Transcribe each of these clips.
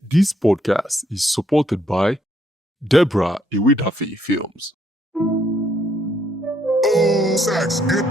This podcast is supported by Deborah Iwidafe Films. Oh, Sax, good.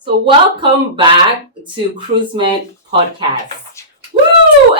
So welcome back to Cruiseman Podcast. Woo!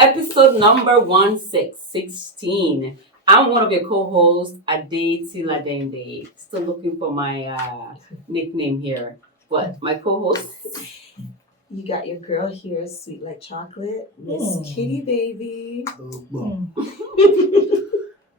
Episode number 1616. I'm one of your co-hosts, Ade Tiladende. Still looking for my nickname here. But my co-host. You got your girl here, sweet like chocolate, Miss Kitty Baby.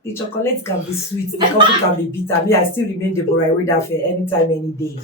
The chocolate can be sweet, the coffee can be bitter. Me, I still remain Deborah Iwidafe anytime, any day.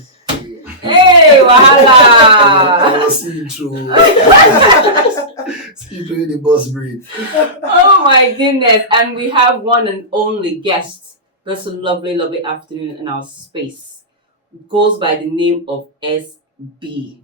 Hey, wahala! See you through. See you through the boss breed. Oh my goodness. And we have one and only guest this lovely, lovely afternoon in our space. Goes by the name of SB.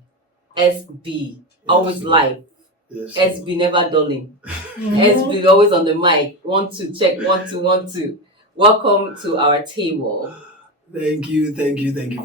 SB. Always live. Yes. SB never dulling. SB always on the mic. Want to check, want to. Welcome to our table. Thank you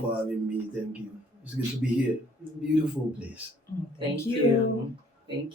for having me. Thank you. It's good to be here. It's a beautiful place. Thank you.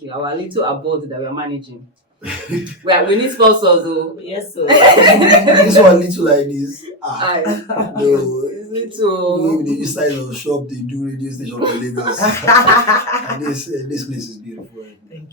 Our little abode that we are managing. we need sponsors though. Yes, sir. This one little like this. No. It's little. The size of shop they do radio station for Lagos. And this place is beautiful.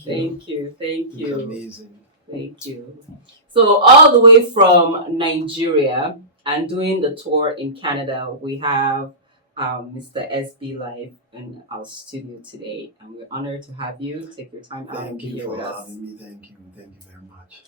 Thank you. Thank you. It's amazing. Thank you. So all the way from Nigeria and doing the tour in Canada, we have Mr. SB live in our studio today, and we're honored to have you. Take your time out and be here with us. Having me. Thank you very much.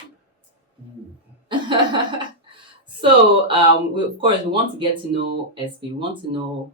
So, we, of course, we want to get to know SB. We want to know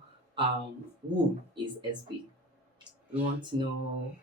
who is SB. We want to know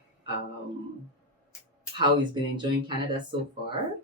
how he's been enjoying Canada so far.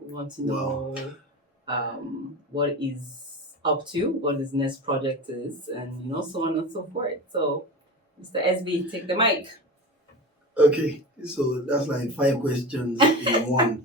We want to know what is up to, what his next project is, and so on and so forth. So, Mr. SB, take the mic. Okay, so that's like 5 questions in one.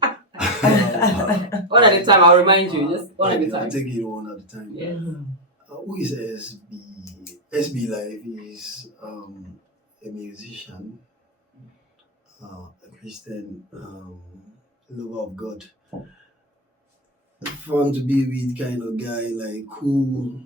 One at a time, I'll remind you. Just one at a time. I'll take it one at a time. Yeah. Who is SB? SB Life is a musician, a Christian, lover of God. Fun to be with kind of guy, like cool.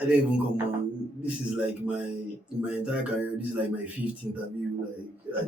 I don't even come on. This is like in my entire career, this is like my 5th interview. Like I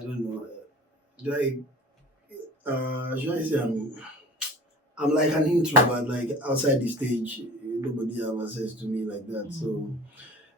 don't know. Like should I say I'm like an introvert, like outside the stage, nobody have access to me like that. So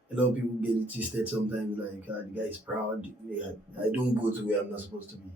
a lot of people get it twisted sometimes, like the guy is proud. I don't go to where I'm not supposed to be.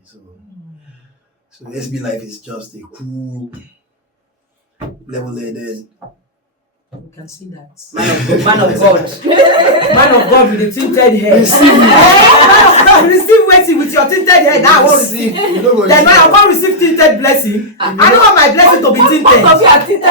So SB Life is just a cool, level-headed. We can see that. Man of God. Man of God with the tinted hair. Receive waiting with your tinted hair. Now I won't receive. Then when I can't receive tinted blessing, I don't want my blessing to be tinted. Both of you are tinted.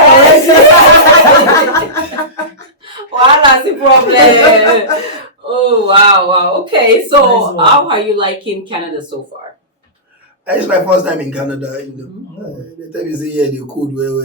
Wow, that's the problem. Oh, wow. Okay, so how are you liking Canada so far? It's my first time in Canada. The time you say the cold well.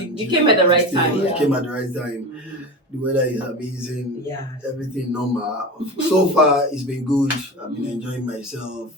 You came at the right time. I came at the right time. Mm-hmm. The weather is amazing. Yeah. Everything normal. So far, it's been good. I've been enjoying myself.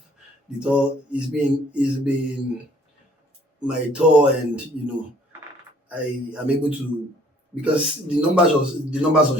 The tour it's been my tour, and I'm able to, because the numbers of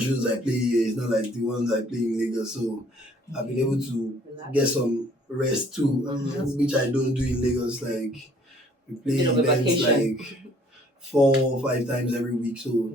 shows I play here is not like the ones I play in Lagos. So I've been able to get some rest too, which I don't do in Lagos. Like we play events like 4 or 5 times every week, so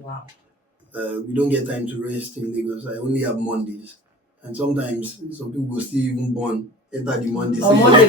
we don't get time to rest in Lagos. I only have Mondays, and sometimes some people go still even born enter the Monday. On Monday,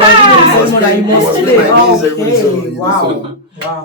wow.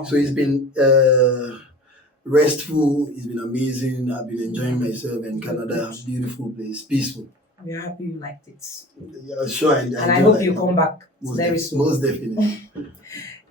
So it's been restful. It's been amazing. I've been enjoying myself in Canada. Beautiful place, peaceful. We are happy you liked it. Yeah, sure. And I hope you come back very soon. Most definitely.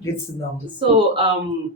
Good to know. So,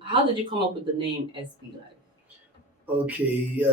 how did you come up with the name SB Life? Okay,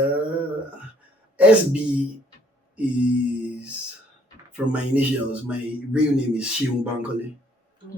SB is from my initials. My real name is Shion Bankole.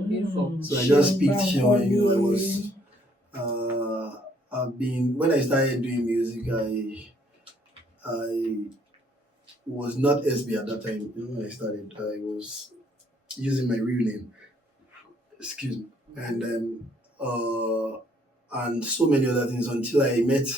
Beautiful. So I just picked Shion Shion. You know, I Bankole. was. I've been when I started doing music. I was not SB at that time. You know, when I started, I was using my real name. Excuse me, and so many other things until I met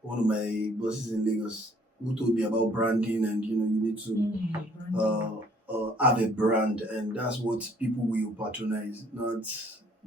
one of my bosses in Lagos who told me about branding and you need to have a brand, and that's what people will patronize, not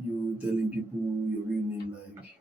you telling people your real name like.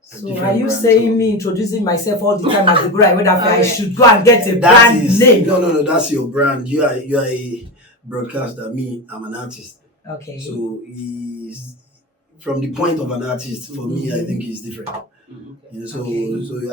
So are you saying me introducing myself all the time as the brand when I should go and get a that brand is, name? No, that's your brand. You are a broadcaster. Me, I'm an artist. Okay. So he's from the point of an artist. For me, I think he's different. So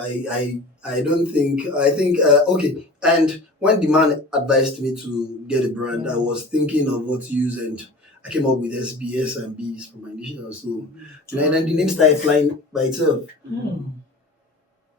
I don't think okay. And when the man advised me to get a brand, I was thinking of what to use, and I came up with SBS and B's for my initial. So and then the name started flying by itself.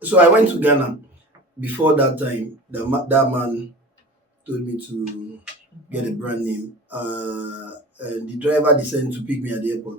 So I went to Ghana. Before that time, that man told me to get a brand name. And the driver decided to pick me at the airport.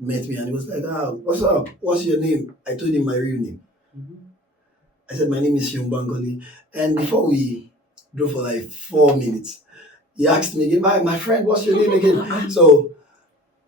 Met me and he was like, what's up? What's your name? I told him my real name. I said, my name is Shion Bankole. And before we drove for like 4 minutes, he asked me again, my friend, what's your name again? So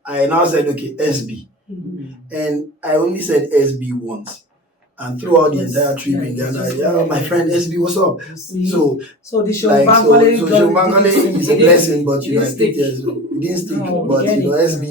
I now said, okay, SB. And I only said SB once. And throughout the entire trip in Ghana, my friend SB, what's up? So the Shion Bankole, so Shion Bankole is a blessing, but I picked it. It didn't stick. But SB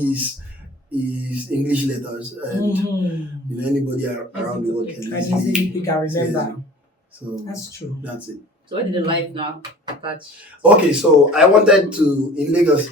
is English letters, and anybody around the world can easily pick and remember. So that's true. That's it. So what did the life now attach? Okay, so I wanted to in Lagos.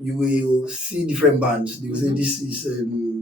You will see different bands. They will say this is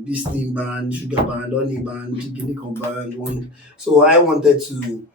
this thing band, sugar band, honey band, unicorn band. So I wanted to.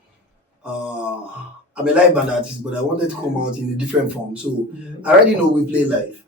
I'm a live band artist, but I wanted to come out in a different form. So I already know we play live.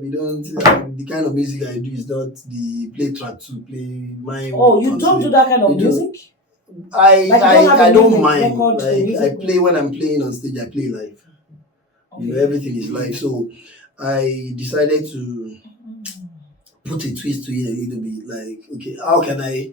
We don't. The kind of music I do is not the play track to play mime. Oh, you don't do that kind of music? I don't mind. Like I play when I'm playing on stage. I play live. Okay. Everything is live. So I decided to put a twist to it a little bit. Like, okay, how can I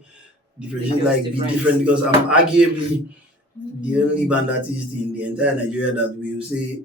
differentiate? Like, be different? Because I'm arguably the only band artist in the entire Nigeria that will say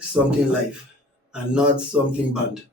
something live and not something band.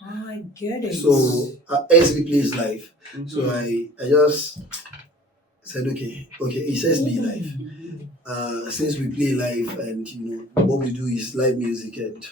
I get it. So SB plays live. So I just said, okay, it's SB live. Since we play live and what we do is live music and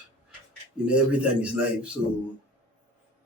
every time is live, so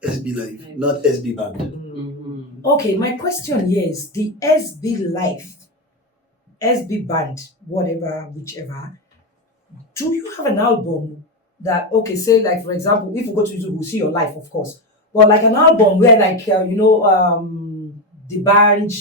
SB live, not SB band. Okay, my question here is the SB live, SB band, whatever, whichever. Do you have an album that say like for example, if you go to YouTube, we'll see your life, of course, but like an album where like the band,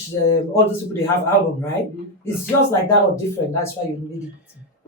all those people, they have album, right? It's just like that or different. That's why you need it.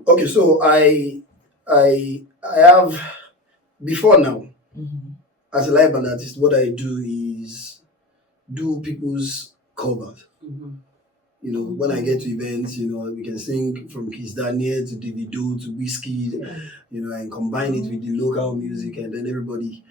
Okay, so I have before now as a live band artist, what I do is do people's covers. When I get to events, we can sing from Kiss Daniel to Davido to Whiskey, and combine it with the local music, and then everybody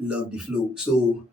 love the flow. So,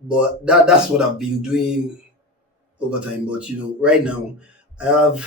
but that's what I've been doing over time. But right now, I have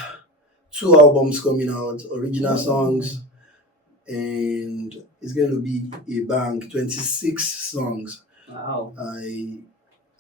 2 albums coming out, original songs, and it's going to be a bang, 26 songs. Wow.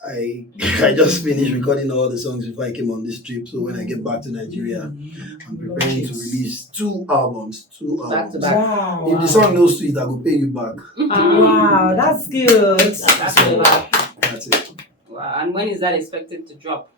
I just finished recording all the songs before I came on this trip. So when I get back to Nigeria, I'm preparing to release 2 albums. Back to back. Wow. If the song no sweet, I will pay you back. Wow, that's good. That's it. Wow. And when is that expected to drop?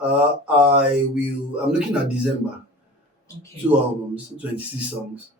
I'm looking at December. Okay. 2 albums, 26 songs.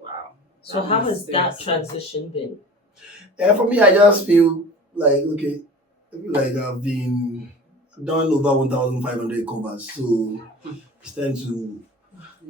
Wow. So how has that transition been? For me, I just feel like like I've done over 1,500 covers, so it's time to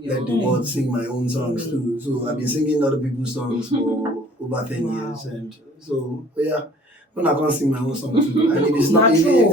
let the world sing my own songs too. So I've been singing other people's songs for over 10 years, and so when I can't sing my own song too, and if the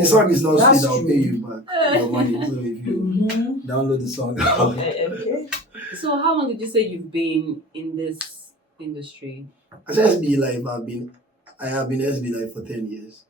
song is not sweet, I'll pay you back your money. So if you Download the song. Okay. So how long did you say you've been in this industry? As SB Life, I have been SB Life for 10 years.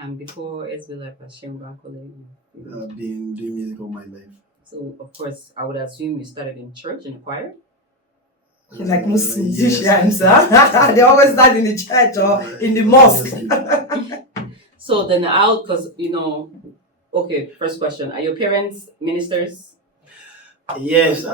And before SB Life as Shemba College? I've been doing music all my life. So of course, I would assume you started in church, in the choir? Like most Yes. musicians, huh? They always start in the church or in the mosque. So then because, okay, first question. Are your parents ministers? Yes,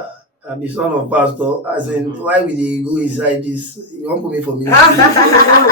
I'm the son of pastor. As in, why will they go inside this? You won't put me for ministry.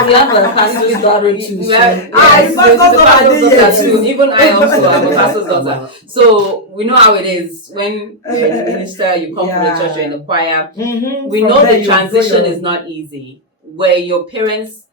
We have a pastor's daughter too. So. Yes, the pastor's daughter pastor's did daughter it too. too. Even I also am a pastor's daughter. So we know how it is. When you're in the minister, you come from the church, you're in the choir. Mm-hmm. We know the transition is not easy. Were your parents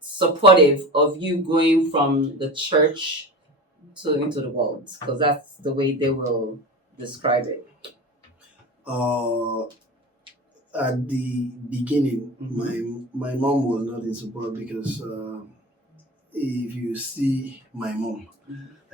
supportive of you going from the church into the world? Because that's the way they will describe it. At the beginning, my mom was not in support because if you see my mom,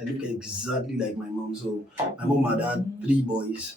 I look exactly like my mom. So my mom had 3 boys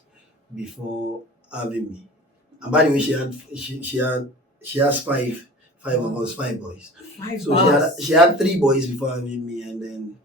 before having me, and by the way, she has five of us, 5 boys. So she had 3 boys before having me, and then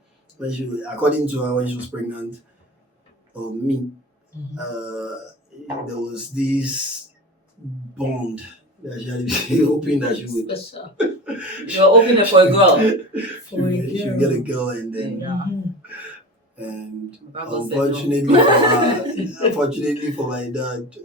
according to her, when she was pregnant of me, there was this bond that she had hoping that she would. Special. You're opening for a girl. She would get a girl, and then and unfortunately for my dad,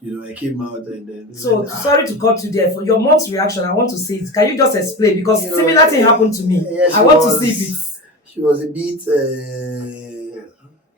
I came out and then. So sorry to cut you there. For your mom's reaction, I want to see it. Can you just explain? Because similar thing happened to me. Yes, I want to see if it's. She was a bit.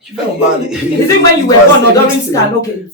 She felt bad. Is it when you were born or during scan? Okay.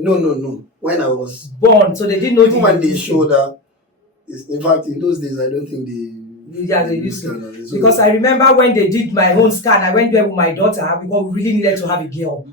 No. When I was born, so they didn't know. Even when they showed her, in fact, in those days, I don't think they. Yeah, they used to. Because I remember when they did my own scan, I went there with my daughter because we really needed to have a girl.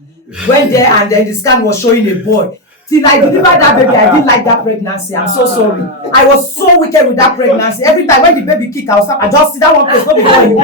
Went there and then the scan was showing a boy. Till I delivered that baby, I didn't like that pregnancy. I'm so sorry. I was so wicked with that pregnancy. Every time when the baby kick, I was like, I just see that one place, not before you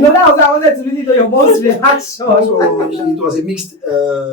that was I wanted to really know your mom's reaction. So it was a mixed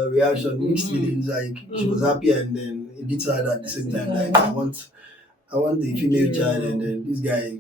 reaction, mixed feelings. Like she was happy and then a bit sad at the same time. Like I want the female child, and then this guy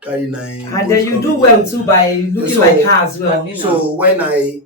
carry 9. And then you do well too by looking like her as well. So when I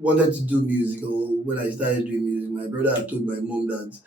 wanted to do music, or when I started doing music, my brother had told my mom that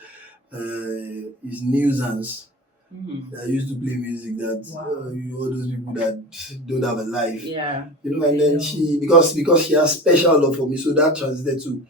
his nuisance. I used to play music that all those people that don't have a life. Yeah. And then she because she has special love for me, so that translated to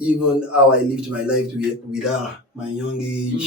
even how I lived my life with her, my young age.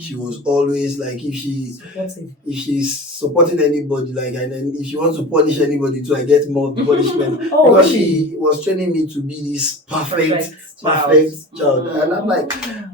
She was always like, if she's supporting anybody, like, and then if she wants to punish anybody too, I get more punishment. Because she was training me to be this perfect child. And I'm like,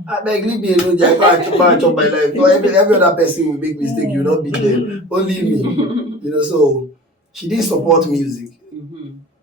I beg, leave me alone. I can't chop my life. Every other person will make mistake, you will not be there. Only me. So she didn't support music.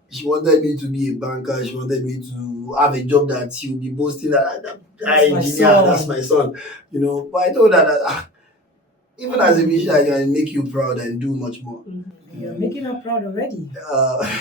She wanted me to be a banker. She wanted me to have a job that she would be boasting that that's my son. But I told her that even as a musician, I can make you proud and do much more. You're making her proud already.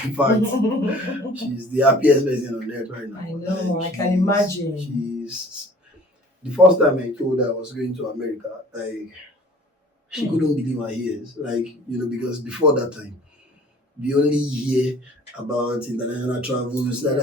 In fact, she's the happiest person on earth right now. I know, I can imagine. She's the first time I told her I was going to America, she couldn't believe her ears. Because before that time, we only hear about international travels, that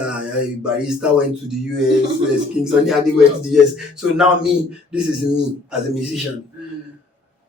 Barista went to the US, King Sunny Ade went to the US. So now this is me as a musician.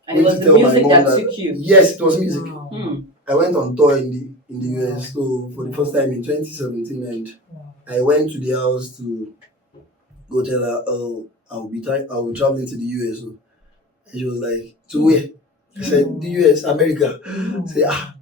And it was the music that took you? Yes, it was music. Wow. I went on tour in the US, so for the first time in 2017, and I went to the house to go tell her, I'll be traveling to the US. So, and she was like, to where? I said, the US, America. I said,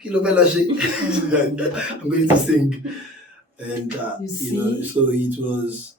Kilo Fellowship. I'm going to sing. And, so it was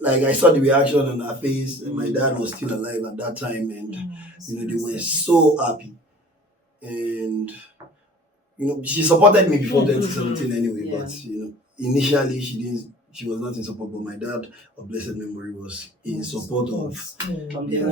like I saw the reaction on her face, and my dad was still alive at that time, and, they were so happy. And, she supported me before 2017 anyway, but, initially she was not in support, but my dad, of blessed memory, was in support of from the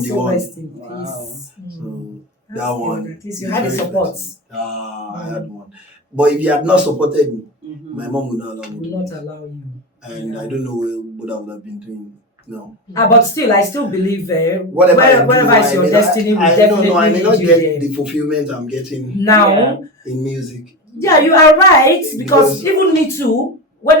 one. Wow. So that one. At least you had the support. I had one. But if he had not supported me, Mhm. my mom would not allow me. Will not allow you. And I don't know what I would have been doing. No. But still, I still believe Whatever wherever is your destiny will I definitely don't know. I may lead not you get there. the fulfillment I'm getting Now, in music. yeah, you are right, because Because- even me too. When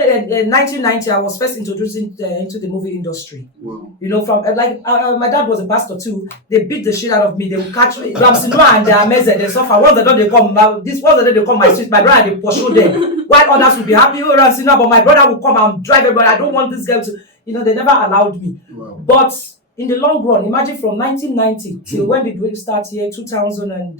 in 1990, I was first introduced into the movie industry. Wow. You know, from my dad was a pastor too. They beat the shit out of me. They would catch Ramsey Noah and they are amazing. They suffer. Once the day they come, once the day they come, my street, my brother they pursue them. While others would be happy with Ramsey Noah, but my brother would come and drive everybody. I don't want this girl to. They never allowed me. Wow. But in the long run, imagine from 1990 till when did we start here? 2000 and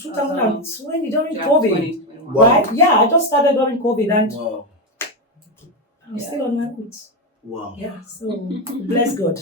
2020 during COVID. 2021. Wow. Right? Yeah, I just started during COVID and Wow. I'm still on my feet. Wow. Yeah, so bless God.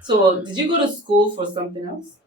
So, did you go to school for something else?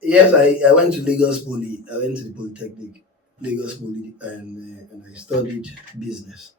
Yes, I went to Lagos Poly. I went to the Polytechnic, Lagos Poly, and I studied business.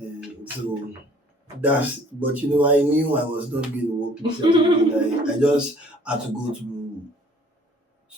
And so but I knew I was not going to work with certain. I just had to go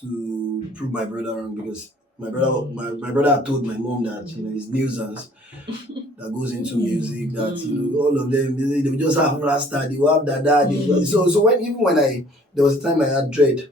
to prove my brother wrong, because my brother had told my mom that his nuisance that goes into music, that all of them they will just have rasta, they will have dada. So when there was a time I had dread,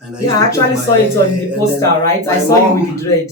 and I used to I actually take saw my it on hair, the and poster, then right? my I saw you mom with the dread.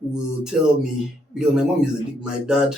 will tell me, because my mom is my dad.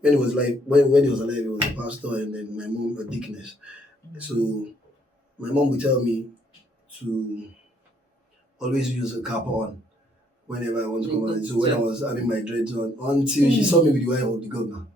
When he was alive, he was a pastor, and then my mom a deaconess. So my mom would tell me to always use a cap on whenever I want to come out. So when I was having my dreads on, until she saw me with the wife of the governor.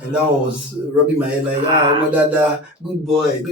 And that was rubbing my head like, my dada, good boy.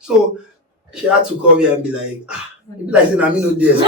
So she had to call me and be like, it be like saying, I'm no DS.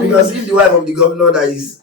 Because if the wife of the governor that is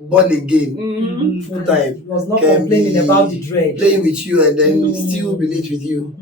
born again, full time, Was not can complaining be about the dread. playing with you and then still relate with you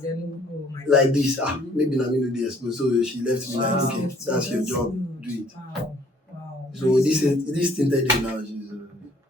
Then, oh my like God. this, maybe I'm no DS. So she left me like, okay, that's your job, do it. Wow. So this tinted in now,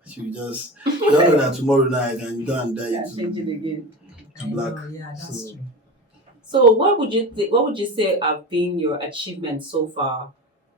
she will just, you don't know that tomorrow night I can go and dye it Change it again. to black. Yeah, that's So- true. So, what would you say have been your achievements so far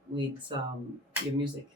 with your music?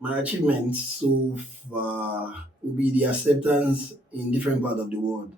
My achievements so far will be the acceptance in different parts of the world.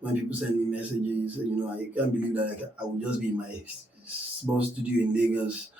When people send me messages, I can't believe that I would just be in my small studio in Lagos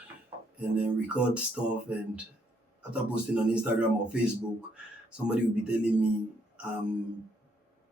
and then record stuff, and after posting on Instagram or Facebook, somebody will be telling me,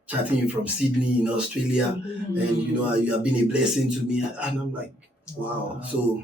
chatting you from Sydney in Australia, and you have been a blessing to me, and I'm like, wow. So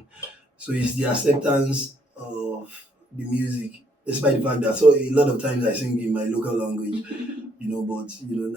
it's the acceptance of the music, despite the fact that a lot of times I sing in my local language, but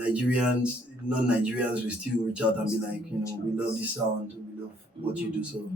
Nigerians, non-Nigerians will still reach out and be like, we love this sound, we love what you do. So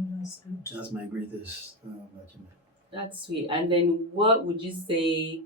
that's my greatest achievement. That's sweet. And then, what would you say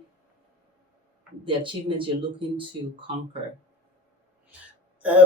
the achievements you're looking to conquer?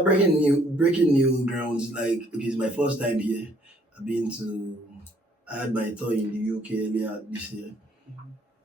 Breaking new grounds. Like, it's my first time here. I had my tour in the UK earlier this year.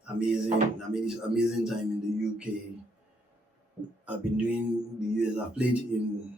Amazing. I mean, it's amazing time in the UK. I've been doing the US. I've played in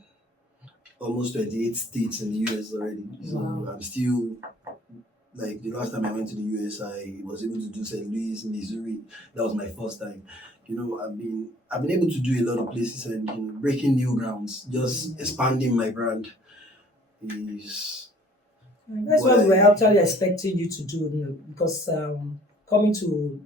almost 28 states in the US already. So I'm still, like, the last time I went to the US, I was able to do St. Louis, Missouri. That was my first time. I've been able to do a lot of places, and breaking new grounds, just expanding my brand is. That's what we're actually expecting you to do, because coming to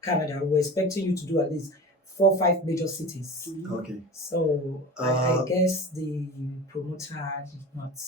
Canada, we're expecting you to do at least 4 or 5 major cities. Okay. So I guess the promoter did not.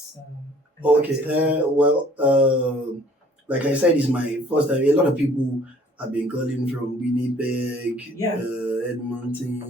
Okay. Like I said, it's my first time. A lot of people have been calling from Winnipeg, Edmonton.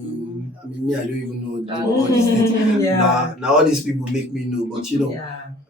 I mean, me, I don't even know all these states. Now all these people make me know, but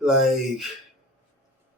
like,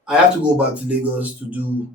I have to go back to Lagos to do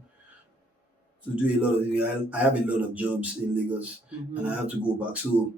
a lot of. I have a lot of jobs in Lagos, and I have to go back. So,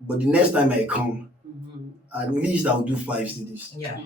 but the next time I come, at least I'll do 5 cities. Yeah.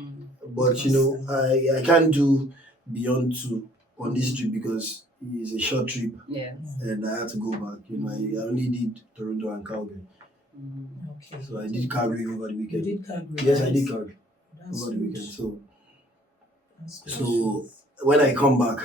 But I can't do beyond 2 on this trip because it's a short trip. Yes. And I had to go back. I only did Toronto and Calgary. Okay. So I did Calgary over the You weekend. did Calgary. Yes, I did Calgary over the weekend. So when I come back,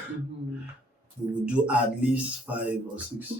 we would do at least 5 or 6.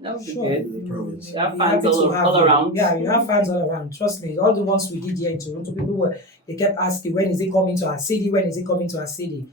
That would be Sure. good. Yeah, province. You have Be fans happy to all have all you. around. Yeah, you have fans all around. Trust me. All the ones we did here in Toronto, people were they kept asking when is it coming to our city? When is it coming to our city?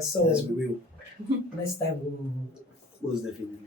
So Yes, we will. next time we'll Most definitely.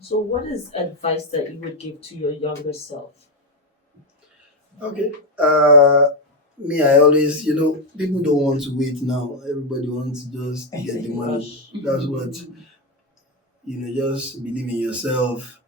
So, what is advice that you would give to your younger self? Okay. Me, I always, people don't want to wait now. Everybody wants to just get the money. Rush. That's what, just believe in yourself.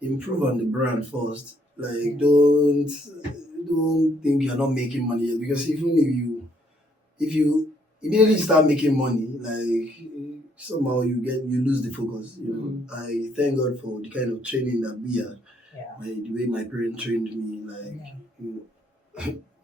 Improve on the brand first. Like, don't think you're not making money yet, because even if you immediately start making money, like somehow you lose the focus. I thank God for the kind of training that we had. yeah. The way my parents trained me, like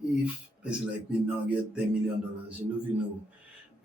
if person like me now get $10 million, if you know,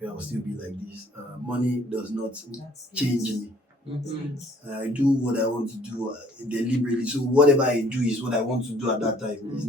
I will still be like this. Money does not That's change it. me. That's Mhm. it. I do what I want to do deliberately. So whatever I do is what I want to do at that time. It's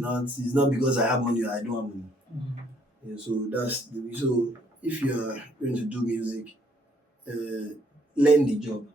not because I have money or I don't have money. Yeah, so so if you're going to do music, learn the job.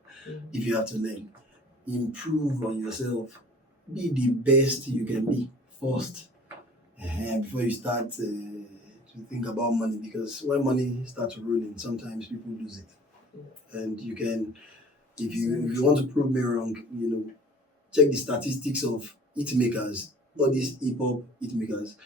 If you have to learn, improve on yourself. Be the best you can be first, before you start to think about money. Because when money starts rolling, sometimes people lose it, and you can. If you want to prove me wrong, check the statistics of hit makers, all these hip hop hit makers.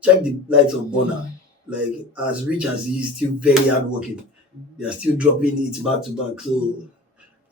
Check the likes of Bonner. Like, as rich as he is, still very hardworking. They are still dropping it back to back. So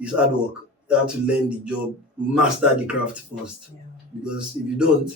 it's hard work. You have to learn the job, master the craft first. Yeah. Because if you don't,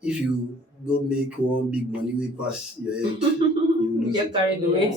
if you go make one big money way pass your head, you lose Get it. carried away.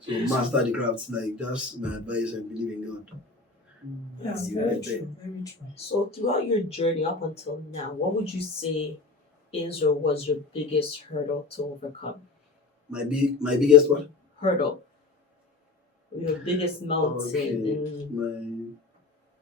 So master the craft. Like, that's my advice, and believe in God. Yeah, You very right there. true. Very true. So, throughout your journey up until now, what would you say is or was your biggest hurdle to overcome? My biggest one. Hurdle. Your biggest mountain. Okay.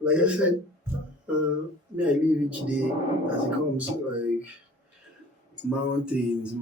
Like I said, me, I live each day as it comes. Like, mountains.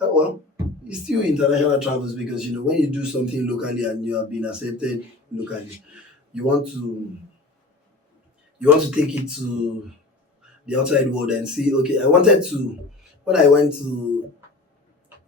Well, it's still international travels, because when you do something locally and you have been accepted locally, you want to take it to the outside world and see. Okay, I wanted to, when I went to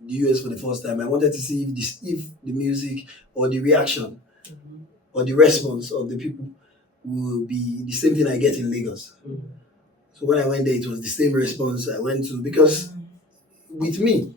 the US for the first time, I wanted to see if the music or the reaction or the response of the people will be the same thing I get in Lagos. So when I went there, it was the same response I went to, because with me,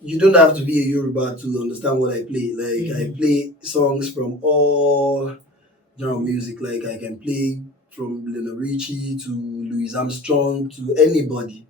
you don't have to be a Yoruba to understand what I play. Like, I play songs from all genre of music. Like, I can play from Lionel Richie to Louis Armstrong to anybody,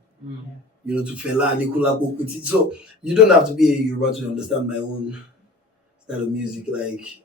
to Fela, Nicola Bokuti. So you don't have to be a Yoruba to understand my own style of music. Like,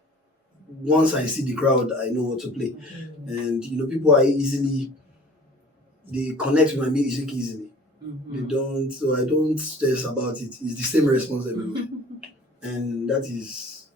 once I see the crowd, I know what to play. And people they connect with my music easily. They don't, so I don't stress about it. It's the same response everywhere. And that is,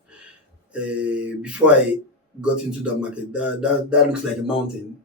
before I got into that market, that looks like a mountain.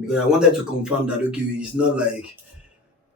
Because I wanted to confirm that, okay, it's not like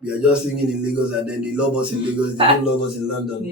we are just singing in Lagos and then they love us in Lagos, they don't love us in London.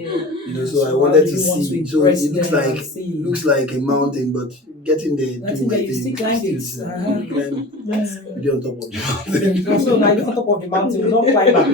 So I So wanted how to do you want see. to So impress it looks them like and see? a mountain, but getting there, I doing think my that you still thing, climbed it. still Uh-huh. climb, Yes. be on top of the mountain. So now you're on top of the mountain, we don't climb back.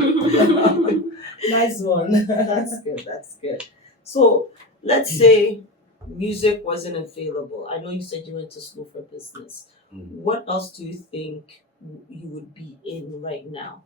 Nice one. That's good. So, let's say music wasn't available. I know you said you went to school for business. What else do you think you would be in right now?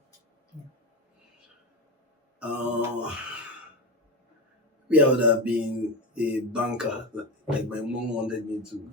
We would have been a banker, like my mom wanted me to.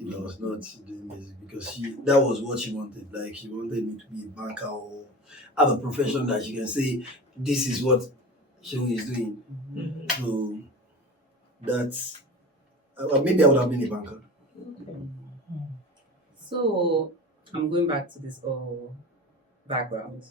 If I was not doing music, because that was what she wanted. Like, she wanted me to be a banker or have a profession that she can say, this is what Sheung is doing. So that's maybe I would have been a banker. So I'm going back to this background.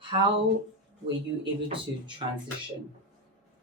How were you able to transition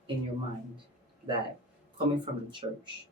in your mind that coming from the church,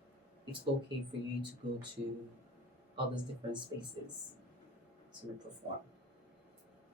it's okay for you to go to all these different spaces to perform?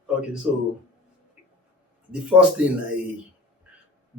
Okay, so the first thing I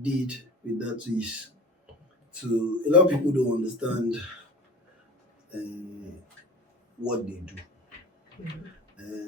did with that is So a lot of people don't understand what they do.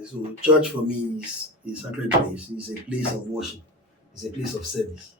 So church for me is a sacred place. It's a place of worship. It's a place of service.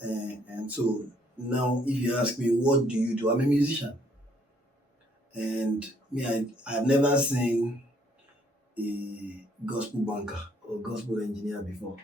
And so now, if you ask me, what do you do? I'm a musician. And me, I've never seen a gospel banker or gospel engineer before.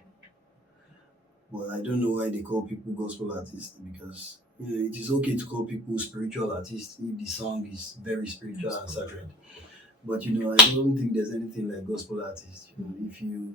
But I don't know why they call people gospel artists, because it is okay to call people spiritual artists if the song is very spiritual and sacred. But I don't think there's anything like gospel artists. If you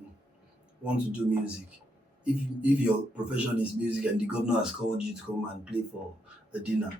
want to do music, if your profession is music and the governor has called you to come and play for a dinner,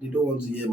they don't want to hear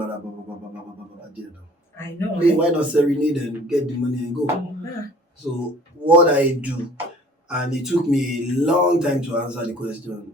I know. play, why not serenade and get the money and go? So what I do, and it took me a long time to answer the question,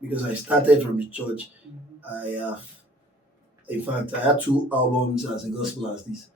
because I started from the church. In fact, I had 2 albums as a gospel artist.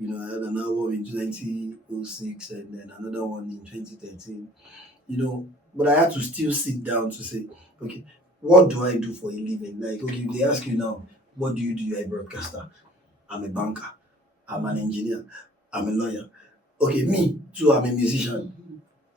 I had an album in 2006 and then another one in 2013. But I had to still sit down to say, okay, what do I do for a living? Like, okay, if they ask you now, what do? You're a broadcaster. I'm a banker. I'm an engineer. I'm a lawyer. Okay, me too, I'm a musician.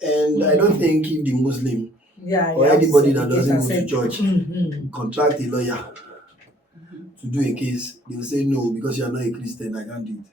And I don't think if the Muslim or anybody that doesn't go to church contract a lawyer to do a case, they will say no, because you are not a Christian, I can't do it.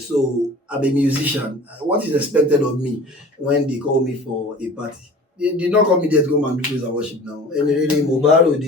So I'm a musician. What is expected of me when they call me for a party? They did not call me there to come and do praise and worship now. And really, I'll give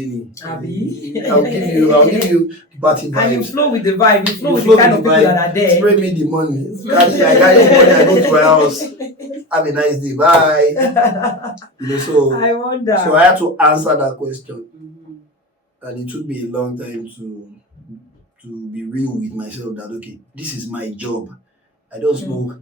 you the party vibes. And you flow with the vibe. You flow with the kind of people that are there. Spray me the money. I got the money. I go to my house. Have a nice day. Bye. So I wonder. So I had to answer that question, and it took me a long time to be real with myself that, okay, this is my job. I don't smoke.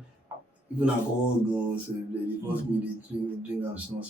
Even alcohol goes, they force me to drink and small.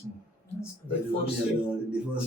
They force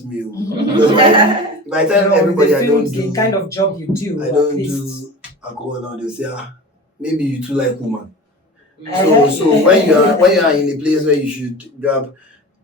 me. Because if I tell everybody I don't do the kind of job you do, I don't do alcohol now, they say, maybe you too like woman. So when you are in a place where you should grab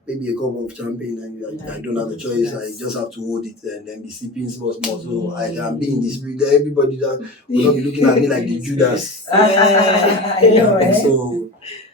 maybe a cup of champagne and I don't have a choice, I just have to hold it and then be sipping small, so I can be in the spirit that everybody that will not be looking at me like the Judas. So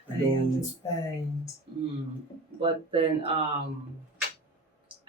I understand. But then I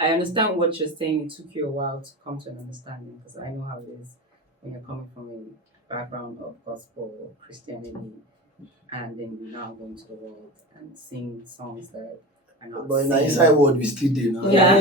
understand what you're saying. It took you a while to come to an understanding, because I know how it is when you're coming from a background of gospel Christianity and then you now go into the world and sing songs that are not. But in the inside world, we still do now. Yeah.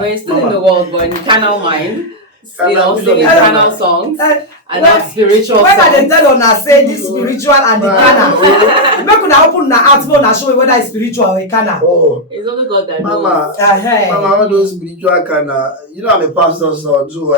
We're still in the world, but in the carnal mind, singing carnal songs and not spiritual songs. When they tell una say this spiritual and the carnal, make una open una heart, make una show me whether it's spiritual or a carnal. Oh, it's only God that knows. Mama, all those spiritual carnal. I'm a pastor's son, so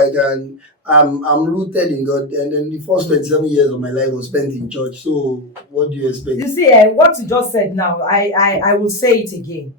I'm rooted in God, and then the first 27 years of my life was spent in church. So what do you expect? You see, what you just said now, I will say it again.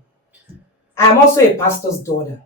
I'm also a pastor's daughter.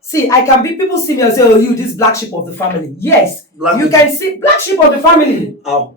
See, people see me and say, oh, you, this black sheep of the family. Yes, can see black sheep of the family. How?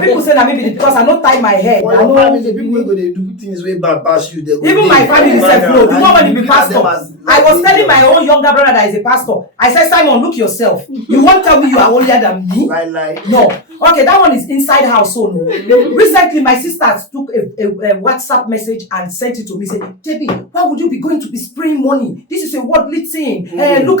People say that maybe because I don't tie my hair. Well, I know people go they do things way back past you. Even my family said no. Do not want to be pastor. I was telling my own younger brother that is a pastor. I said, Simon, look yourself. You won't tell me you are older than me. No. Okay, that one is inside household. Recently, my sister took a WhatsApp message and sent it to me. Said, Debbie, why would you be going to be spraying money? This is a worldly thing. Look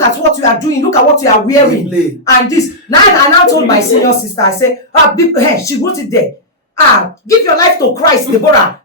at what you are doing. Look at what you are wearing. And this. Now I now told my senior sister, I said, she wrote it there. Give your life to Christ, Deborah.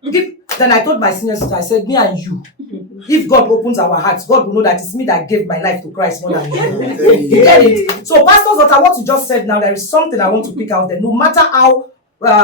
Then I told my senior sister, I said, me and you, if God opens our hearts, God will know that it's me that gave my life to Christ more than you. You get it? So, pastors, what you just said now, there is something I want to pick out there. No matter how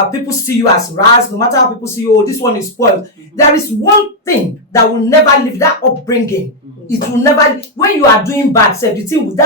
people see you as ras, no matter how people see you, oh, this one is spoiled. There is one thing that will never leave, that upbringing. It will never, when you are doing bad, that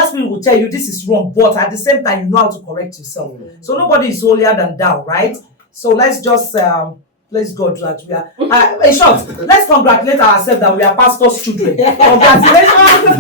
spirit will tell you this is wrong, but at the same time, you know how to correct yourself. So nobody is holier than thou, right? So let's just let's go to that. We are in short, let's congratulate ourselves that we are pastors' children. Congratulations,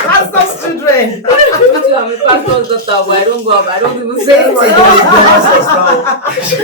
pastors' children. I'm a pastor's daughter, but I don't go up. I don't even say it.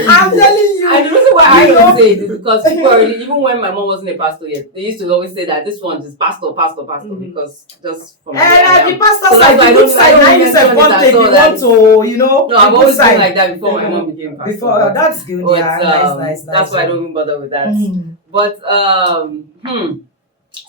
I'm telling you. And the reason why I I don't say it because people already, even when my mom wasn't a pastor yet, they used to always say that this one is pastor, because just from And the pastor So side, that's why the I good don't- I side, don't now you mention said it one at thing, all, you that- want to, you know, No, I've the always good been side. like that before my mom became pastor. Before, but- that's good, but, yeah, nice. That's why I don't even bother with that. Mm. But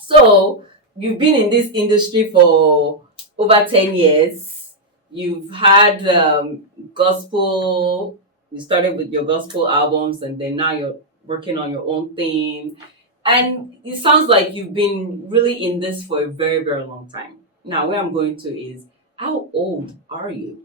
so you've been in this industry for over 10 years. You've had gospel. You started with your gospel albums, and then now you're working on your own thing. And it sounds like you've been really in this for a very, very long time. Now, where I'm going to is, how old are you?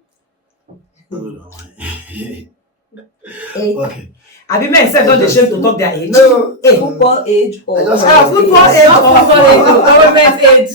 Hold on. Hey, Okay. have you men said don't they shame to talk their age? No. Hey, Football age or I just football age Not or football age, government age.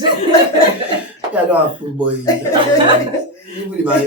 Yeah, I don't have football age. Even if I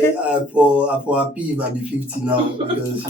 for happy if I be 50 now, because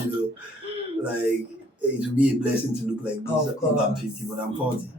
like it will be a blessing to look like this Of if I'm course. 50, but I'm 40.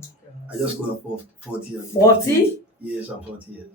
I just go for 40. 40? Yes, I'm 40 years.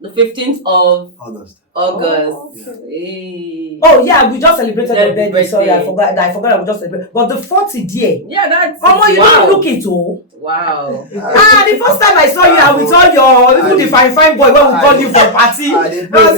The 15th of August. August. Oh, okay. Hey. Oh yeah, we just celebrated your Happy birthday. Sorry, I birthday. forgot. I forgot. I we just celebrated. But the 40 dear. Yeah, that's Oh, you wow. don't look it, oh. Wow. The first time I saw you, I with all your even the fine boy when we call you for party. I did pray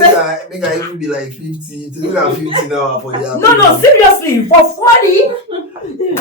make I even be like 50. To look at 50 now for the No, seriously, for 40.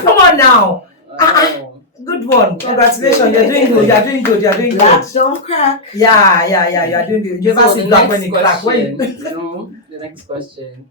Come on now. Wow. Good one. Congratulations. You're doing good. You're doing good. Black don't crack. Yeah. You are doing good. You ever So see the black next when it crack? question, When no, the next question.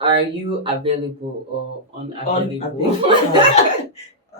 Are you available or unavailable?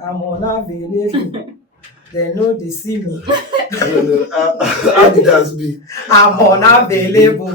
I'm unavailable. They know they see me. No. How did that be? I'm unavailable.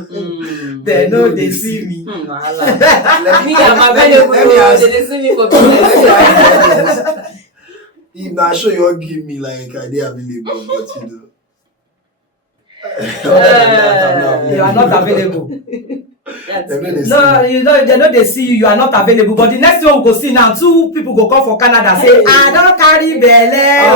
They know they see me. Wahala. Let Me, I'm available. let me ask- They dey see me for business. If na show you won't give me like I dey available, but You are not available. That's They know good. they No, you know they know they see you. You are not available. But the next one we go see now, 2 people go come for Canada say, I don't carry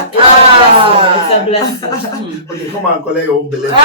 It's a blessing. Okay, come and collect your own belly. No,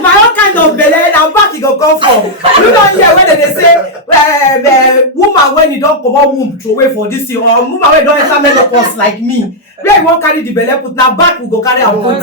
my own kind of belle. Now back you go come from. You don't hear when they say, woman when you don't come out womb throw away for this thing, or woman when you don't enter menopause like me. Where you won't carry the belle put now back we go carry our put.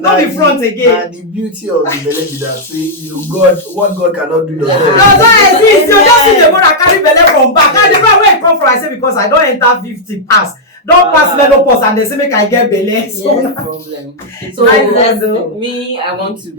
Not be front again. The beauty of the belly be that say God, what God cannot do does No, not don't exist. You just see the one that carry belle from back. And the man where it come from, I say because I don't enter 50 pass. Don't pass menopause and they say make I get belle. So No problem. So Nice, let's, though. me, I want to,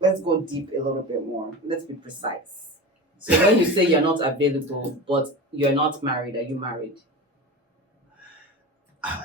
let's go deep a little bit more. Let's be precise. So when you say you're not available, but you're not married, are you married?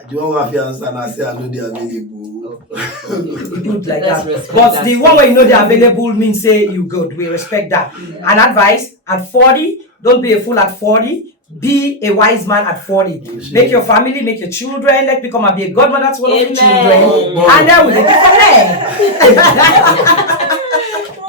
do you want to answer and I say I know they are available? good like Let's that. respect But that the one where you know they're available means say you good. We respect that. An advice at 40, don't be a fool at 40. Be a wise man at 40. Make your family, make your children. Let me come and be a godmother to one of your children. And then we'll take it from there.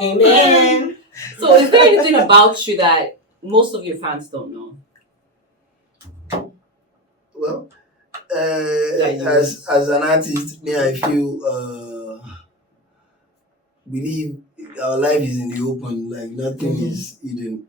Amen. So is there anything about you that most of your fans don't know? Well, you as an artist, me I feel believe our life is in the open, like nothing is hidden,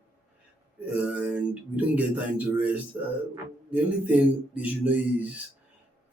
and we don't get time to rest. The only thing they should know is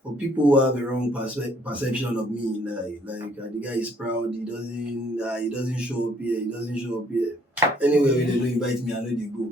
for people who have a wrong perception of me, like the guy is proud, he doesn't show up here, Anywhere where they don't invite me, I know they go.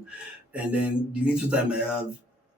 And then the little time I have,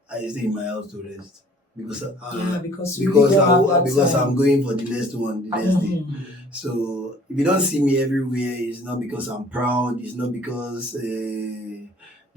I stay in my house to rest because I'm going for the next one the next day. So if you don't see me everywhere, it's not because I'm proud. It's not because the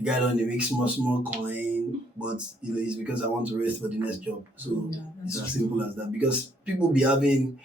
guy don't make small coin, but it's because I want to rest for the next job. So it's as simple as that. Because people be having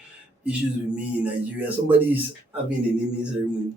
issues with me in Nigeria. Somebody is having a naming ceremony,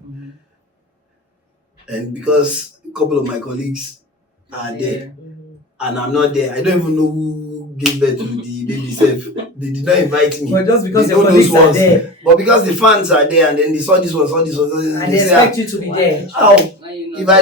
and because a couple of my colleagues are there and I'm not there, I don't even know who gave birth to the baby self. They did not invite me. But just because They your know colleagues those are ones. there. But because the fans are there and then they saw this one, And they they say, expect you to be there. "How? Why you not If there?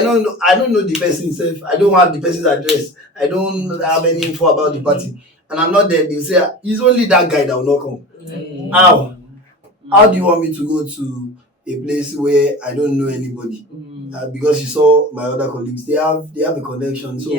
I don't know the person self, I don't have the person's address, I don't have any info about the party, and I'm not there, they'll say, it's only that guy that will not come. How do you want me to go to a place where I don't know anybody. Because you saw my other colleagues, they have a connection. So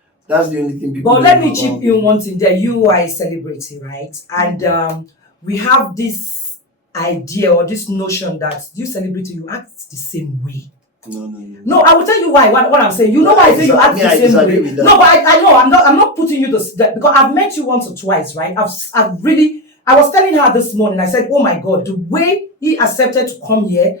that's the only thing people. But know let me about chip in one thing there. You are a celebrity, right? And we have this idea or this notion that you celebrity, you act the same way. No, I will tell you why. What I'm saying, you know why I say you act the same way. No, but I know I'm not putting you because I've met you once or twice, right? I've really. I was telling her this morning. I said, "Oh my God, the way he accepted to come here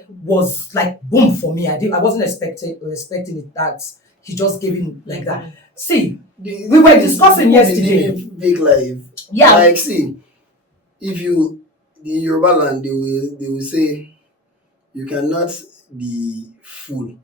was like boom for me. I wasn't expecting it that he just gave in like that." See, we were discussing yesterday. Big life. Yeah. Like, see, if you in Yoruba land, they will say you cannot be full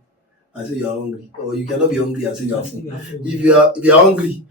and say you are hungry, or you cannot be hungry and say you are full. If you are hungry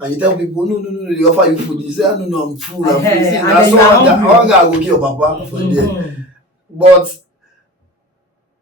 and you tell people no, they offer you food, you say no, I'm full. I'm full. See, that's so hunger I go kill your papa for there. But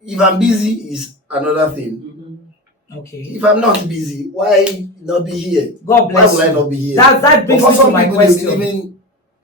if I'm busy, is another thing. Okay. If I'm not busy, why not be here? God bless you. Why would I not be here? That brings me to my question. They living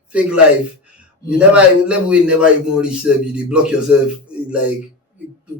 fake life. You never even reach them. You block yourself. Like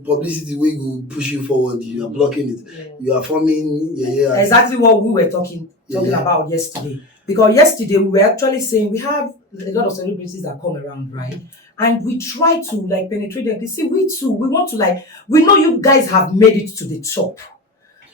publicity way will push you forward. You are blocking it. Yeah. You are forming. Exactly what we were talking about yesterday. Because yesterday we were actually saying we have a lot of celebrities that come around, right? And we try to like penetrate them. They say we too. We want to we know you guys have made it to the top.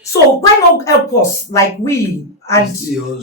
So why not help us like we and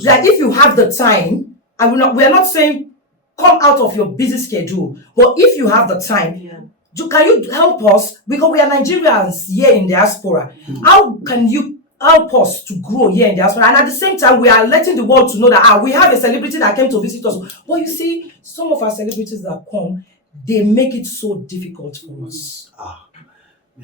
like if you have the time, we are not saying come out of your busy schedule, but if you have the time, can you help us? Because we are Nigerians here in diaspora. How can you help us to grow here in diaspora? And at the same time, we are letting the world to know that we have a celebrity that came to visit us. But you see, some of our celebrities that come, they make it so difficult for us. I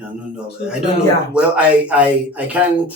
don't know. I don't know. Yeah. Well, I can't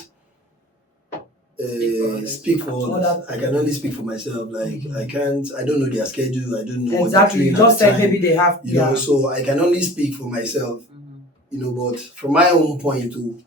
speak for others. I can only speak for myself. Like I don't know their schedule. I don't know exactly. What they're doing. Just said maybe they have. You know, so I can only speak for myself. You know, but from my own point of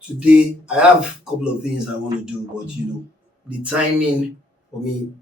today, I have a couple of things I want to do. But you know, the timing for me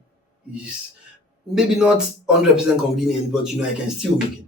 is maybe not 100% convenient. But you know, I can still make it.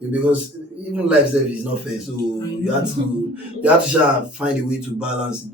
Because even life itself is not fair, so you have to find a way to balance it.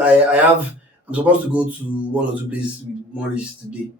I'm supposed to go to one or two places with Maurice today,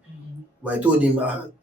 but I told him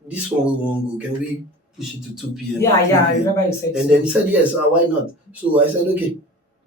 this one we won't go. Can we push it to 2 p.m.? Yeah, I remember you said. And then he said yes. Why not? So I said okay,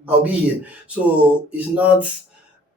I'll be here. So it's not.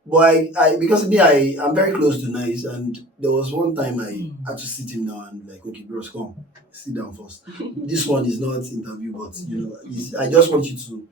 But because I'm very close to Nice, and there was one time I had to sit him down and like, okay, bros, come, sit down first. This one is not interview, but you know, I just want you to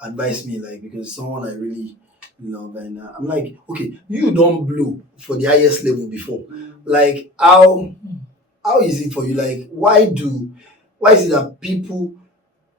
advise me, like, because someone I really love, and I'm like, okay, you don't blow for the highest level before, like how is it for you? Like, why is it that people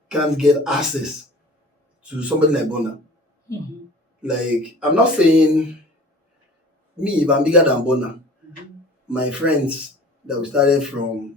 can't get access to somebody like Bonner? Like, I'm not saying me, if I'm bigger than Bonner, my friends that we started from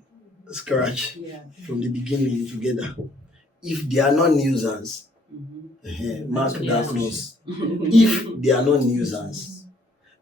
scratch, from the beginning together, if they are not nuisance, mark that close. If they are not nuisance,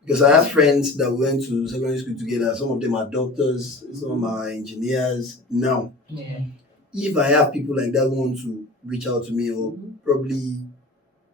because I have friends that we went to secondary school together, some of them are doctors, some are engineers now. If I have people like that who want to reach out to me or probably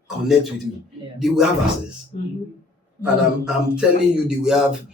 connect with me, they will have access. And I'm telling you, they will have.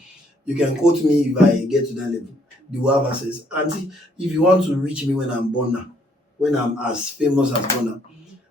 You can quote me if I get to that level. They will have access. And if you want to reach me when I'm Bonner, when I'm as famous as Bonner,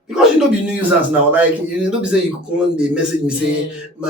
because you don't be nuisance now. Like you don't be saying you come, they message me say my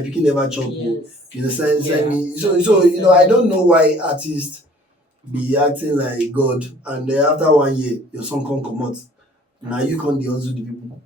pikin never chop. You know, send me. So you know, I don't know why artists be acting like God, and then after 1 year your song can't come out. Now you can't be also the people.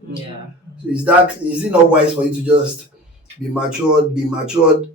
So is it not wise for you to just be matured, be humble?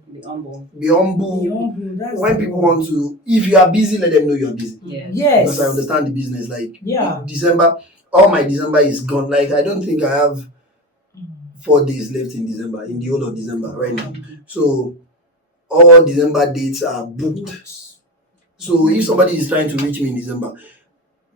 When people want to, if you are busy, let them know you are busy. Yes. Because I understand the business. Like December, all my December is gone. Like I don't think I have 4 days left in December, in the whole of December right now. So all December dates are booked. So if somebody is trying to reach me in December,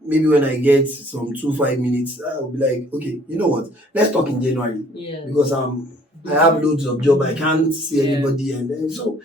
maybe when I get some 2-5 minutes, I'll be like, okay, you know what? Let's talk in January. Because I have loads of job. I can't see anybody, and so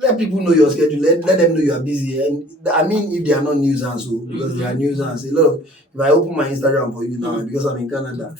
let people know your schedule. Let them know you are busy. And I mean, if they are not nuisance, so because they are nuisance. A lot of if I open my Instagram for you now, because I'm in Canada,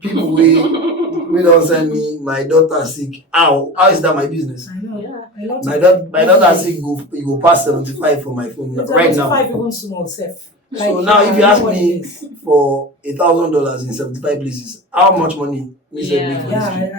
people we don't send me my daughter sick. How is that my business? I know. Yeah. A lot My of daughter sick go past 75 for my phone right now. 75 even small self. So now, if you ask me for $1,000 in 75 places, how much money me say make for this trip?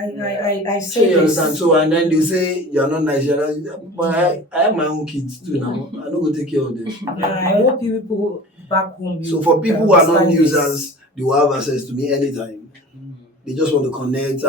I So say you understand? this. So and then they say you're not nice, but I have my own kids too now. I don't go take care of them. I hope you people back home. So for people who are not understand this. users, they will have access to me anytime. They just want to connect.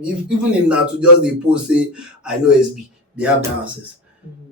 Even if not to just they post say I know SB, they have the access.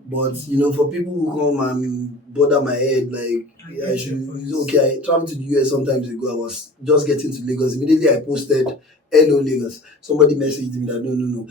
But for people who come and bother my head, like I should. It's okay. I traveled to the US sometimes ago. I was just getting to Lagos. Immediately I posted, "Hello Lagos." Somebody messaged me that no.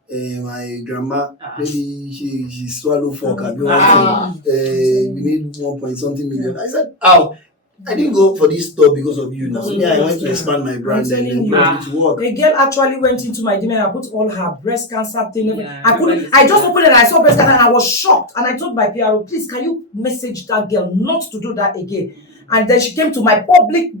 My grandma maybe she swallowed fork. We need 1 point something million. I said, "Ow." I didn't go for this store because of you now. I went to expand my brand and then brought it to work. A girl actually went into my DM and I put all her breast cancer thing. Yeah, I just opened it and I saw breast cancer and I was shocked. And I told my PRO, please, can you message that girl not to do that again? And then she came to my public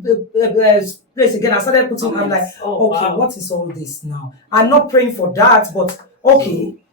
place again. I started putting, I'm like, what is all this now? I'm not praying for that, but okay.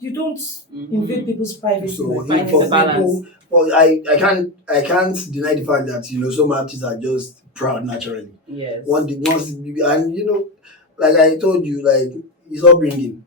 You don't invade people's privacy. So like for that. people, I can't deny the fact that some artists are just proud naturally. Yes. Once and like I told you, like it's upbringing.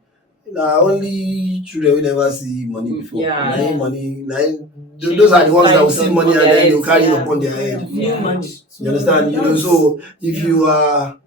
Only children will never see money before. Yeah. Those are the ones that will see money and then they'll carry it upon their head. Yeah. Money. You understand? So if you are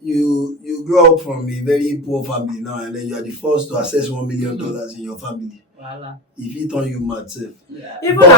you grow up from a very poor family now and then you are the first to access $1 million in your family. Voila. If it turn you mad self. Yeah. Even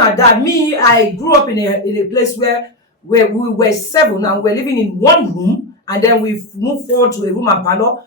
at that, me, I grew up in a place where we were 7 and we're living in one room, and then we moved forward to a room and parlor.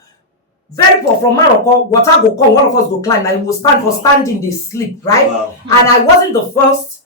Very poor from Morocco, water go come, one of us go climb, and we will stand for standing, they sleep, right? Wow. And I wasn't the first.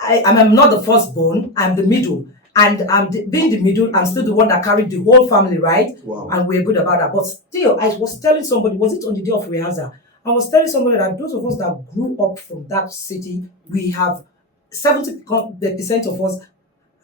I'm not the firstborn. I'm the middle. And being the middle, I'm still the one that carried the whole family, right? Wow. And we're good about that. But still, I was telling somebody, was it on the day of rehearsal? I was telling somebody that those of us that grew up from that city, we have 70% of us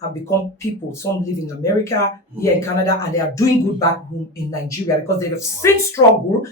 have become people. Some live in America, here in Canada, and they are doing good back home in Nigeria because they have seen struggle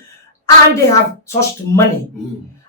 and they have touched money.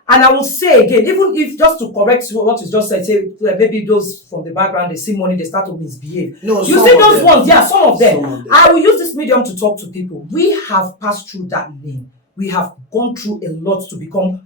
And I will say again, even if just to correct what you just said, say maybe those from the background, they see money, they start to misbehave. No, you see those ones, some of them. Some of them. I will use this medium to talk to people. We have passed through that lane. We have gone through a lot to become,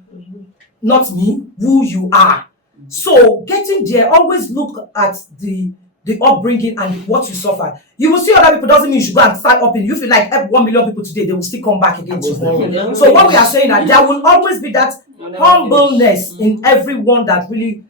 not me, who you are. So getting there, always look at the upbringing and what you suffered. You will see other people, doesn't mean you should go and start upping. You feel like help 1 million people today, they will still come back again tomorrow. So what we are saying that there will always be that humbleness in everyone that really,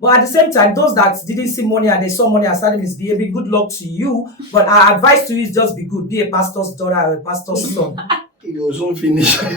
but at the same time, those that didn't see money and they saw money and started misbehaving, good luck to you. But our advice to you is just be good. Be a pastor's daughter or a pastor's son. It will soon finish. Those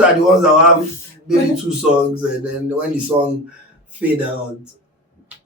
are the ones that will have maybe 2 songs, and then when the song fade out,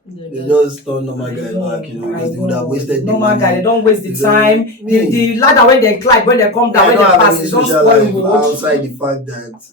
they just turn normal guy back, because they would have wasted the normal money. guy, they don't waste the time. The ladder when they climb, when they come down, when they pass, they don't social spoil life road. outside the fact that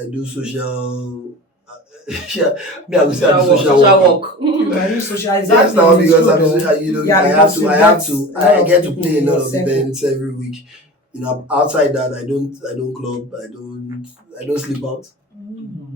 I do social. I would say I do social work. I do social Yes, now because I get to play a lot of circle. events every week. Outside that, I don't club, I don't sleep out.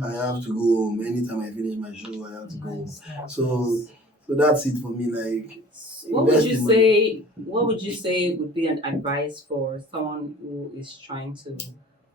I have to go home anytime I finish my show. I have to go home. So that's it for me. Like, What would you say would be an advice for someone who is trying to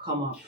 come up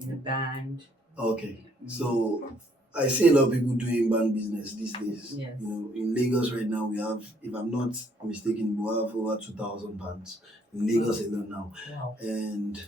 in a band? Okay, so I see a lot of people doing band business these days. Yes. In Lagos right now we have, if I'm not mistaken, we have over 2,000 bands in Lagos alone now. Wow. And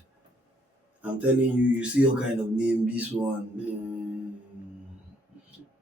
I'm telling you, you see all kind of name. This one,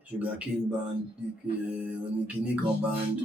Sugarcane Band, Onikinika Band.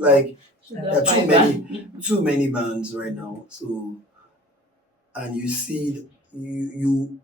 Like there are too many bands right now. So, and you see, you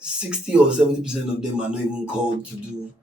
60 or 70% of them are not even called to do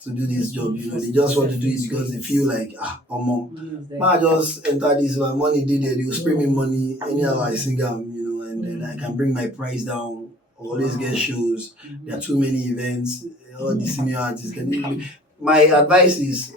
to do this job. You know, they just want to do it because they feel like I just enter this, my money did it, they will spray me money anyhow I sing them, you know, and then I can bring my price down, always get shows. There are too many events, all the senior artists can. My advice is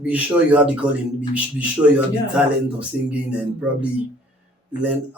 be sure you have the calling, be sure you have the talent of singing, and probably learn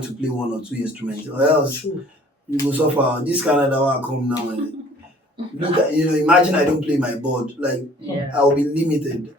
to play one or two instruments, or else you will suffer. This Canada will come now. Look at, imagine I don't play my board, like I will be limited.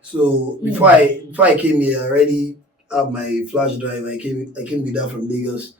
So before I came here, I already have my flash drive. I came with that from Lagos.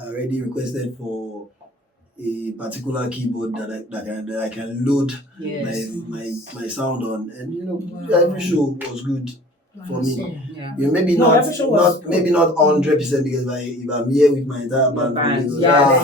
I already requested for a particular keyboard that I can load my sound on, and every show was good for me. Maybe not 100% because if I'm here with my entire band, then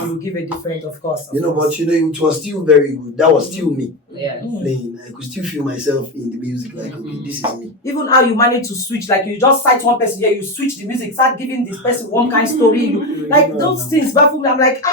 you give a different, of course. But it was still very good. That was still me playing. I could still feel myself in the music, like okay, this is me. Even how you manage to switch, like you just cite one person here, you switch the music, start giving this person one kind of story, like those things baffle me. I'm like,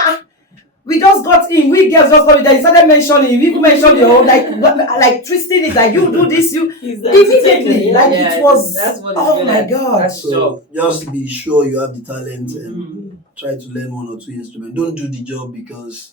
we just got in, we girls just got in there. He started mentioning, we even mentioned your own, like twisting it, like you do this, you immediately, like it was. That's what oh my God! So just be sure you have the talent and try to learn one or two instruments. Don't do the job because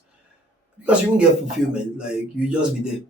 you won't get fulfillment. Like you just be there.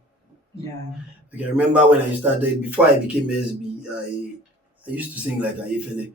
Yeah. Like I remember when I started, before I became SB, I used to sing like Ayefele,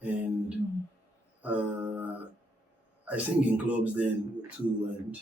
and I sing in clubs then too, and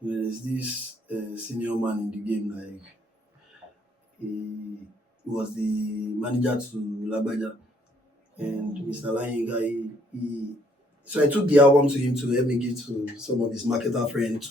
there's this senior man in the game, like he was the manager to Labaja, and Mr. Layinga, so I took the album to him to help me give to some of his marketer friends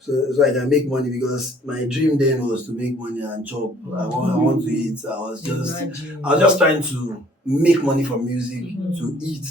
so I can make money, because my dream then was to make money and chop. I want to eat. I was just trying to make money from music to eat.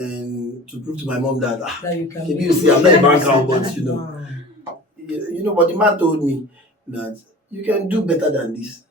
And to prove to my mom that you see, I'm not a banker, but but the man told me that you can do better than this.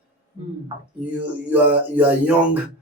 You are young,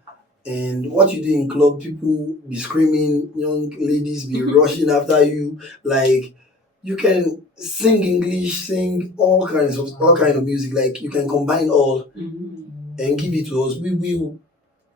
and what you do in club, people be screaming, young ladies be rushing after you. Like you can sing English, sing all kinds of music. Like you can combine all and give it to us.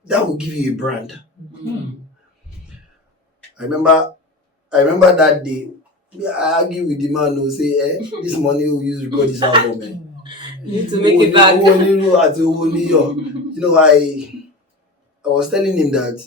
That will give you a brand. I remember that day. I argue with the man who say, this money we use to record this album, You need to make it back. I was telling him that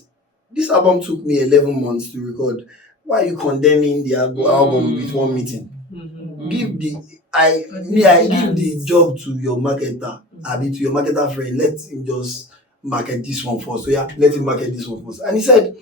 this album took me 11 months to record. Why are you condemning the album with one meeting? Give the job to your marketer. To your marketer friend. Let him just market this one first. So let him market this one first. And he said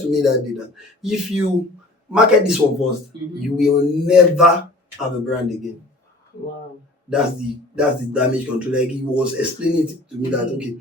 to me that day that if you market this one first, you will never have a brand again. Wow. That's the damage control. Like he was explaining it to me that okay,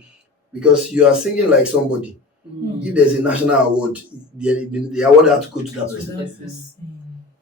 because you are singing like somebody. If there's a national award, the award has to go to that person.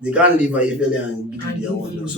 They can't leave Ayefele and give you the award.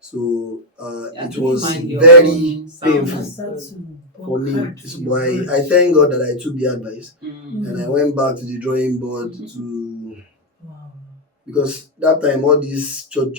So it was very painful for me. That's why I thank God that I took the advice and I went back to the drawing board because that time all these church,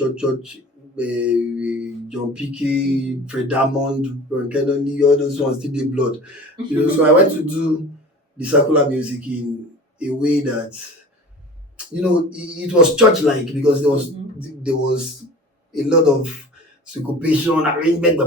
John Piquet, Fred Hammond, Ron Kennedy, all those ones still did blood. So I went to do the secular music in a way that it was church-like because there was a lot of syncopation, arrangement,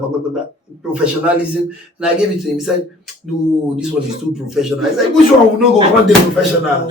professionalism, and I gave it to him. He said, "No, this one is too professional." I said, "Which one will not go one day professional?"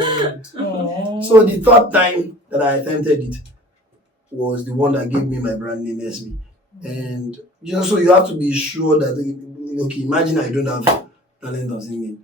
So the third time that I attempted it was the one that gave me my brand name SB. And so you have to be sure that imagine I don't have talent of singing.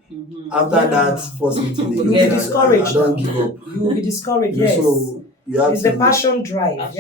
After that first meeting, you will be discouraged. I don't give up. You will be discouraged. Yes. So you have it's the passion drive.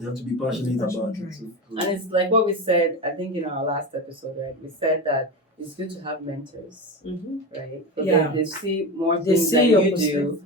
You have to be passionate about it. And it's like what we said, I think in our last episode, right? We said that it's good to have mentors, right? Because they see more things than you do.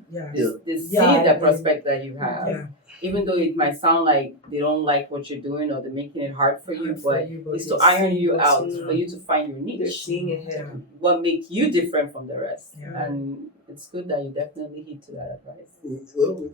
They see the prospect that you have. Yeah. Even though it might sound like they don't like what you're doing or they're making it hard for you, but it's to iron you out, for you to find your niche. They're seeing ahead. What makes you different from the rest. Yeah. And it's good that you definitely heed to that advice. Well,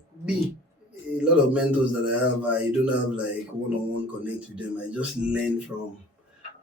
a lot of mentors that I have, I don't have like one-on-one connect with them. I just learn from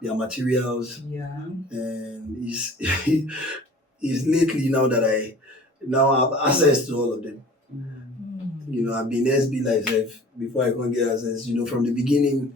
their materials, Yeah. and it's lately now that I now have access to all of them. I've been SB Life before I can get access. From the beginning,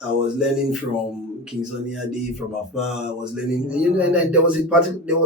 I was learning from King Sunny Ade from afar. I was learning, and then there was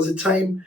a time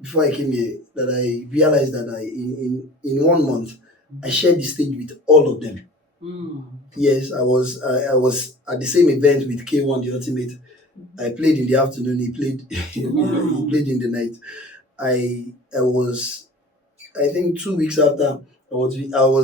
before I came here that I realized that in 1 month I shared the stage with all of them. Yes, I was at the same event with K1 the Ultimate. I played in the afternoon. He played he played in the night. I was, I think 2 weeks after, I was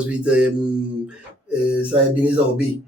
with Sir Ebenezer Obi.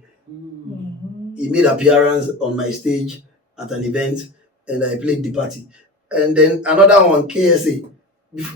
He made appearance on my stage at an event, and I played the party. And then another one, KSA.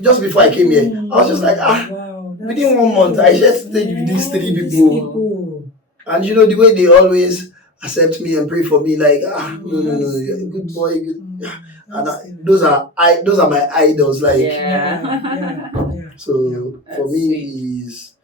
Just before I came here, I was just like, wow, within 1 month, I just stayed with these three people. And the way they always accept me and pray for me, like, no, you're a good boy, good. And those are my idols, like. Yeah. So for me, is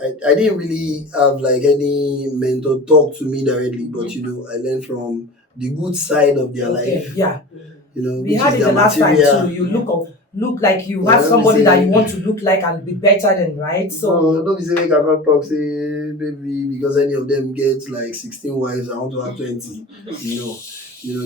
I didn't really have like any mentor talk to me directly, but I learned from the good side of their life. Yeah. We We had it the last time too. You look like you have somebody that you want to look like and be better than, right? So don't be saying I can't talk, say baby, because any of them get like 16 wives, I want to have 20.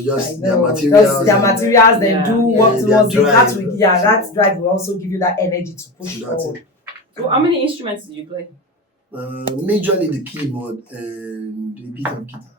Just their materials. Their materials, they do what their was drive. that drive will also give you that energy to push forward. So how many instruments did you play? Majorly the keyboard and a bit of guitar.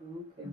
Okay.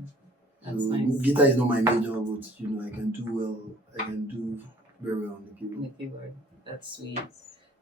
That's nice. Guitar is not my major, but I can do very well on the keyboard. That's sweet.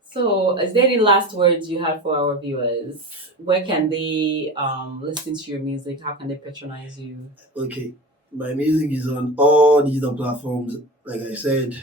So, is there any last words you have for our viewers? Where can they listen to your music? How can they patronize you? Okay, my music is on all digital platforms. Like I said,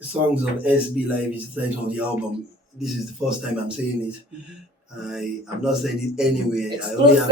Songs of SB Live is the title of the album. This is the first time I'm saying it. I have not said it anywhere. Exclusives!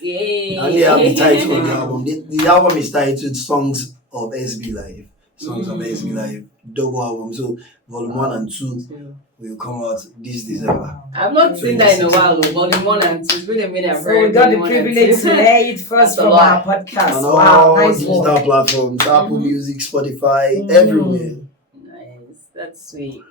I only have the title of the album. The album is titled Songs of SB Live. Songs of SB Live. Double album. So volume 1 and 2 will come out this December. I've not seen that in a while. Volume 1 and 2. It's really a minute. So we got the privilege to hear it first from our podcast. On Wow, all nice digital one. platforms, Apple Music, Spotify, everywhere. Nice. That's sweet.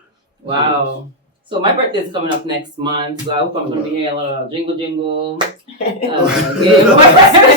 Wow. So my birthday is coming up next month, so I hope I'm going to be hearing a lot of jingle.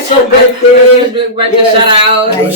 Special birthday. Shout out. Don't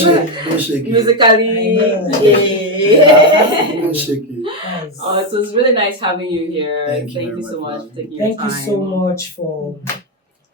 shake it. Musically. Don't shake it. Nice. So it's really nice having you here. Thank you you very so much, much for taking your Thank time. you so much for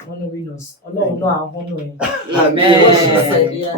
honoring us. Honoring. Amen.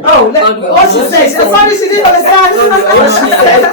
What she said. Sorry, she didn't understand what she said.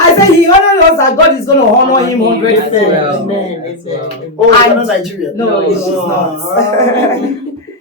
I said he honored us and God is going to honor him 100%. Amen. Oh, you're not Nigerian? No, she's not.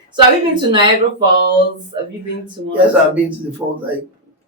So have you been to Niagara Falls? Have you been to one? Yes, I've been to the Falls.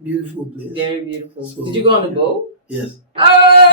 Beautiful place. Very beautiful. So, did you go on the boat? Yes. Oh!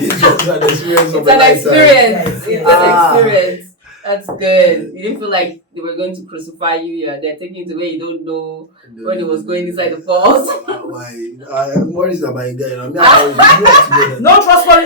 It's just an experience of It's an a lifetime. experience. It's Ah. an experience. That's good. You didn't feel like they were going to crucify you. They're taking you to where you don't know when it was going inside the falls. Why? I'm worried about my guy. I mean, I together. No trust for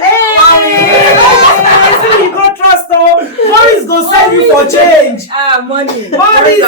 see you don't trust though. Maurice go send you for change. Money. Maurice.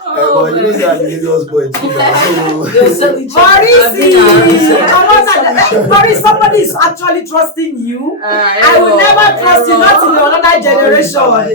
But you know, say I'm the Lagos boy too. Maurice, somebody is actually trusting you. I will never trust you, not in another generation. My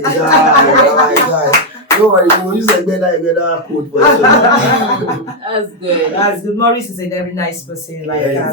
guy. Don't worry, you will use a better code for it. That's good. That's good. Maurice is a very nice person.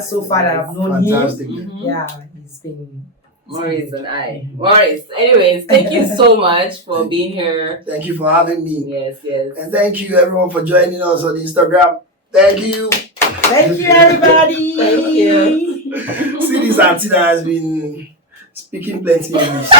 So far that I've known Fantastic. him. Yeah, he's been. Maurice and I. Maurice. Anyways, thank you so much for being here. Thank you for having me. Yes. And thank you everyone for joining us on Instagram. Thank you. Thank you, everybody. Thank you. See, this auntie that has been speaking plenty English.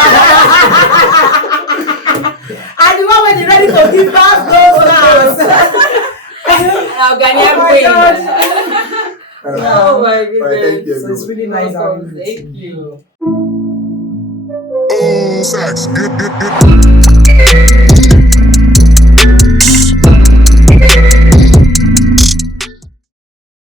And the one when you're ready to give back those Our Ghanaian queen. Oh my goodness. Alright, thank you, So it's really nice having you. Thank you. Oh, sex. Good.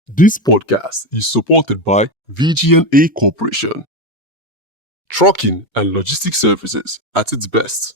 This podcast is supported by VGNA Corporation. trucking and logistics services at its best.